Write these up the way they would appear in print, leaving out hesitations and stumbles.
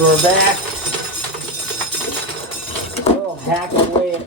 So we're back. We'll hack away it.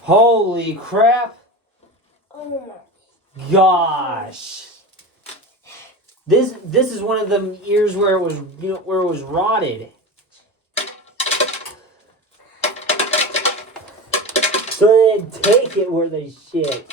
Holy crap. Oh my gosh. This is one of them years where it was, you know, where it was rotted. So they didn't take it where they shit.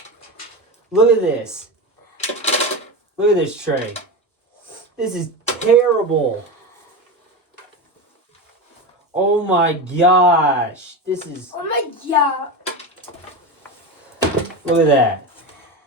Look at this. Look at this tray. This is terrible. Oh my gosh. This is... Oh my god. Look at that.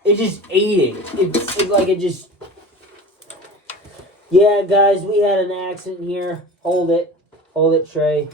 It just ate it. It's like it just... Yeah, guys, we had an accident here. Hold it. Hold it, Trey.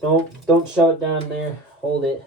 Don't shove it down there. Hold it.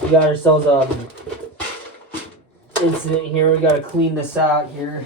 We got ourselves an incident here. We got to clean this out here.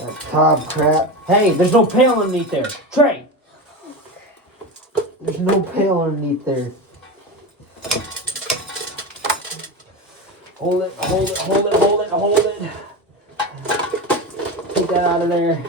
That cob crap. Hey, there's no pail underneath there. Trey! There's no pail underneath there. Hold it, hold it, hold it, hold it, hold it. Take that out of there.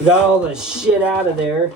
We got all the shit out of there.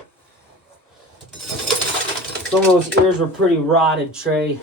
Some of those ears were pretty rotted, Trey.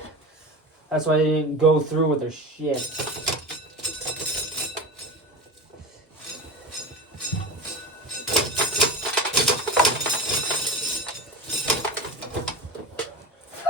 That's why they didn't go through with their shit.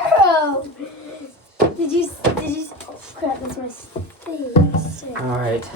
Bro! Did you, oh crap, that's my face. Alright. I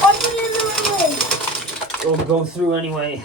put it in the right way. It'll go through anyway.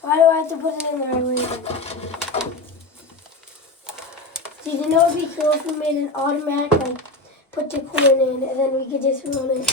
Why do I have to put it in the right way? Did you know it'd be cool if we made an automatic, like, put the coin in and then we could just run it?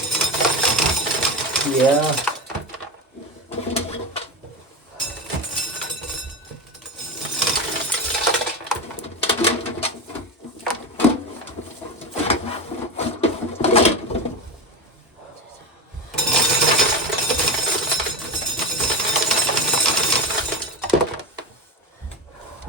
Yeah.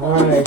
Alright.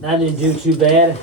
That didn't do too bad.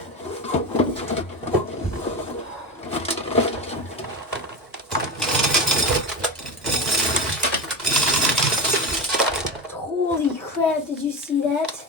Holy crap, did you see that?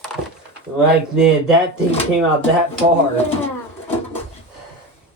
Like, man, that thing came out that far. Yeah.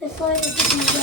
The farthest it can go.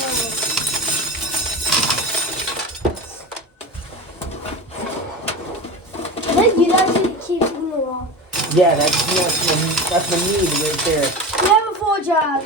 Then you actually keep moving along. Yeah, that's my need right there. You have a full job.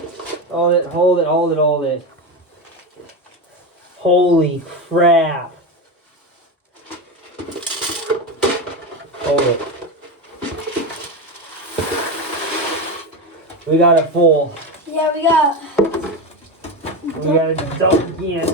Hold it, hold it, hold it, hold it. Holy crap. Hold it. We got it full. Yeah, we got it dump again.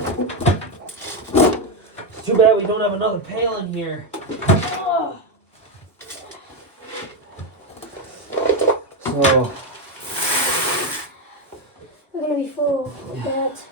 It's too bad we don't have another pail in here. Oh. So We're gonna be full with that.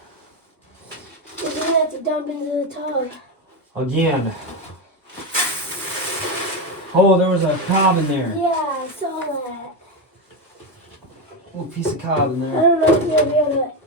We're gonna have to dump into the tub. again. Oh, there was a cob in there. Yeah, I saw that. Little piece of cob in I there. don't know if we'll be able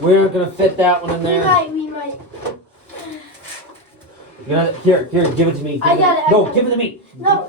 We aren't gonna fit that one in to. there. We might. You got it? Here, give it to me. I got it. No, give it to me. No,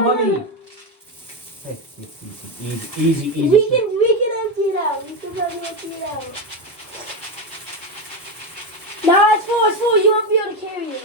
mommy. Hey, easy. We can empty it out. We can probably empty it out. Nah, it's full. You won't be able to carry it.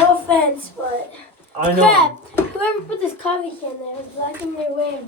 No offense, but I know. crap. Whoever put this coffee can there is blocking their way of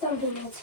dumping it.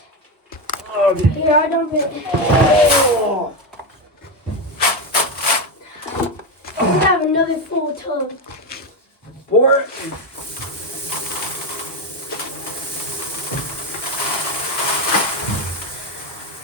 Okay. Here, I dump it. Oh. We have another full tub. Pour it.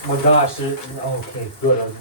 Oh my gosh. Okay, good.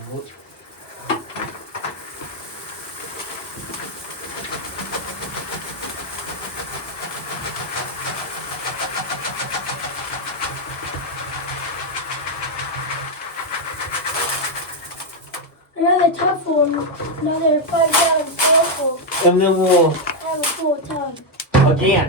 Another tough one. Another 5 gallon full. And then we'll, Have a full tub. again,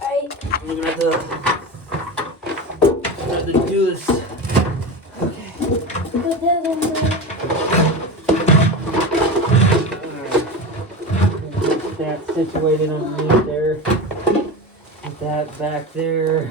Right? we're gonna have to do this. Put that in there. Get that situated underneath there. Put that back there.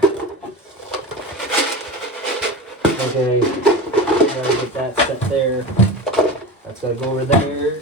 Okay, gotta get that set there. That's gotta go over there.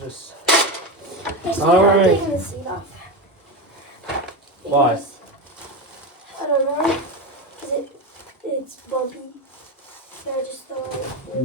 Just all I'm right. taking the seat off. Why? Because, I don't know. Because it's bumpy. So I just thought.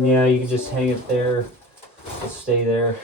Yeah, you can just hang it there. Just stay there.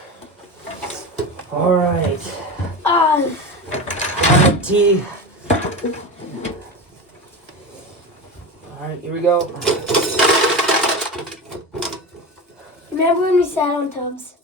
All right. Tea. All right, here we go. Remember when we sat on tubs?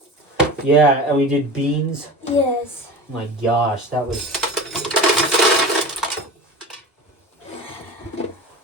Yeah, and we did beans. Yes. Oh my gosh, that was.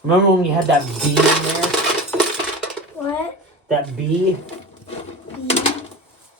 Remember when we had that bee in there? What? That bee? Bee?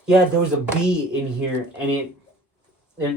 Yeah, there was a bee in here, and it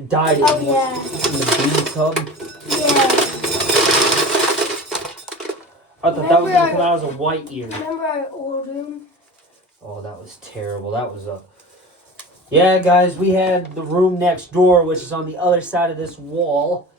died Oh, in, yeah. in the bee tub. Yeah. I thought that was gonna come out as a white ear. Remember our old room? Oh, that was terrible. That was a. Yeah, guys, we had the room next door, which is on the other side of this wall.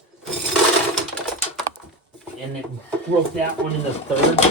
And it broke that one into thirds.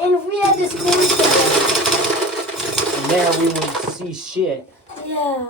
And if we had this cool stuff. And there we would see shit. Yeah.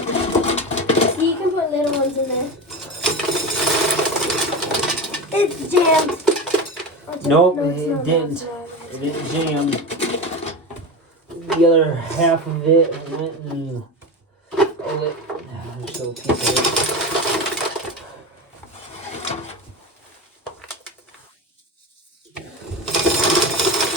See, you can put little ones in there. It's jammed. Nope, No, it's it not. didn't. No, It didn't jam. The other half of it went and. Oh, it. There's still a piece of it.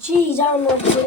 Jeez, I don't know what to do.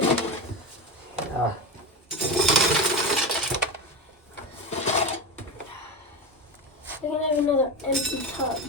We're gonna have another empty tub.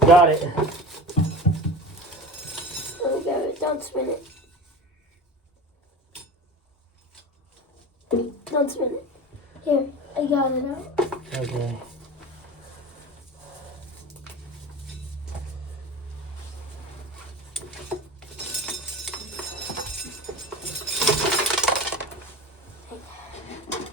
Got it. Oh, go. Don't spin it. Don't spin it. Here, I got it out. Okay.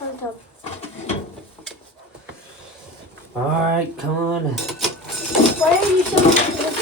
On top. All right, come on. Why are you showing me this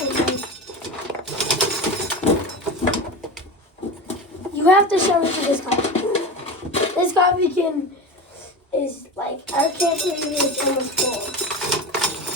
one? You have to show me to this coffee. This coffee can is like I can't believe it's almost full.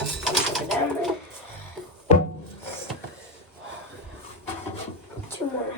Put it down there. 2 more.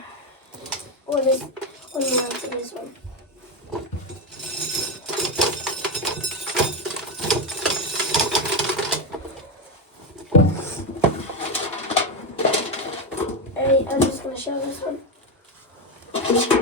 Or this 1 more after this one. Hey, I'm just gonna show this one.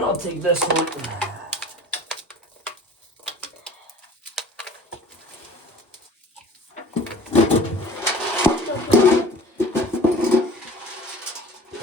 I'll take this one.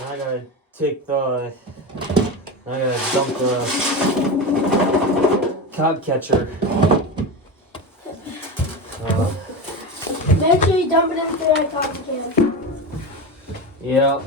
I gotta take the. I gotta dump the cod catcher. Make sure you dump it into that coffee can. Yep.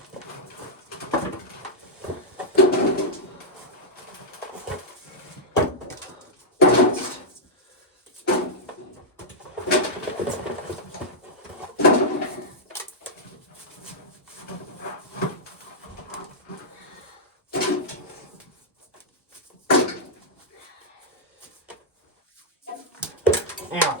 Ow.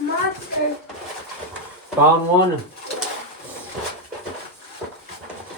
Monster. Found one.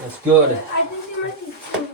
That's good. I think there might be two.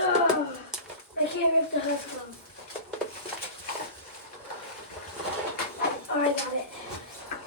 Ugh. I can't rip the husk off. Oh, I got it.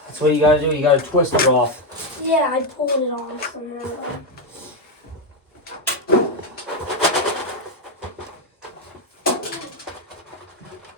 That's what you gotta do. You gotta twist it off. Yeah, I pulled it off somehow.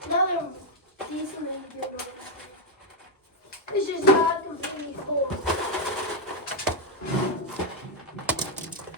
Another decent way to do it. It's just not completely full.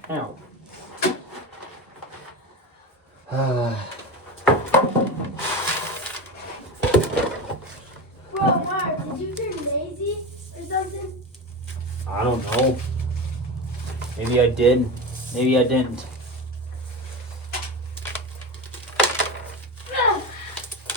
Ow. Bro, Mark, did you turn lazy or something? I don't know. Maybe I did. Maybe I didn't. Ugh.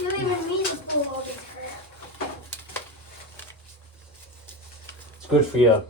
You don't even mean to pull all this crap. It's good for you.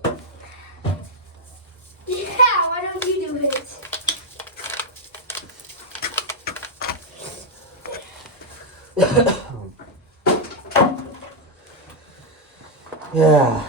Yeah, why don't you do it? Yeah.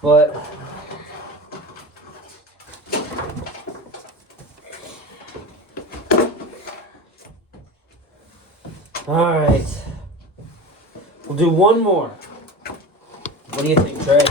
But all right. We'll do one more. What do you think, Trey?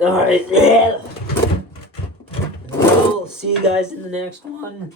All right. We'll see you guys in the next one.